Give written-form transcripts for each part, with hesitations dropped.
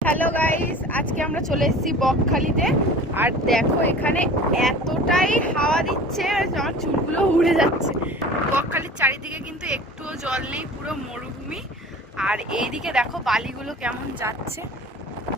Hello guys, আজকে আমরা চলে এসেছি বকখালিতে। আর দেখো এখানে এতটাই হাওয়া দিচ্ছে আমার চুলগুলো উড়ে যাচ্ছে। বকখালির চারিদিকে কিন্তু একটুও জল নেই, পুরো মরুভূমি। আর এইদিকে দেখো বালিগুলো কেমন যাচ্ছে,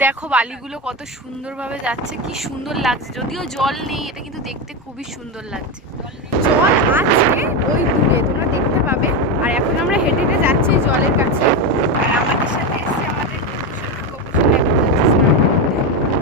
দেখো বালিগুলো কত সুন্দরভাবে যাচ্ছে, কি সুন্দর লাগছে। যদিও জল নেই, এটা কিন্তু দেখতে খুবই সুন্দর লাগছে। জল আছে ওই দূরে, তোমরা দেখতে পাবে। আর এখন আমরা হেঁটে হেঁটে যাচ্ছি জলের কাছে। আর আমাদের সাথে এসছে আমাদের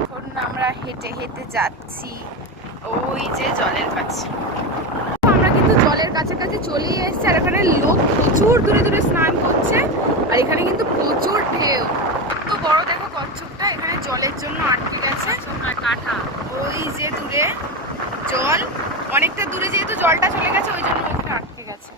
এখন আমরা হেঁটে হেঁটে যাচ্ছি ওই যে জলের কাছে। আমরা কিন্তু জলের কাছাকাছি চলেই এসেছি। আর এখানে লোক প্রচুর দূরে দূরে স্নান করছে। আর এখানে কিন্তু প্রচুর ঢেউ, কত বড় দেখো কচ্ছপটা এখানে জলের জন্য আটকে গেছে। কাঁঠা ওই যে দূরে জল, অনেকটা দূরে যেহেতু জলটা চলে গেছে ওই জন্য ওখানে আটকে গেছে।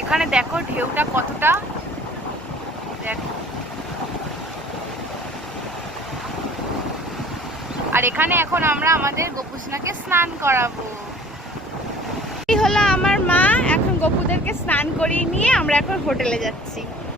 এখানে দেখো ঢেউটা কতটা, দেখো। আর এখানে এখন আমরা আমাদের গোপুসোনাকে স্নান করাবো। এই হলো আমার মা, এখন গোপুদেরকে স্নান করিয়ে নিয়ে আমরা এখন হোটেলে যাচ্ছি।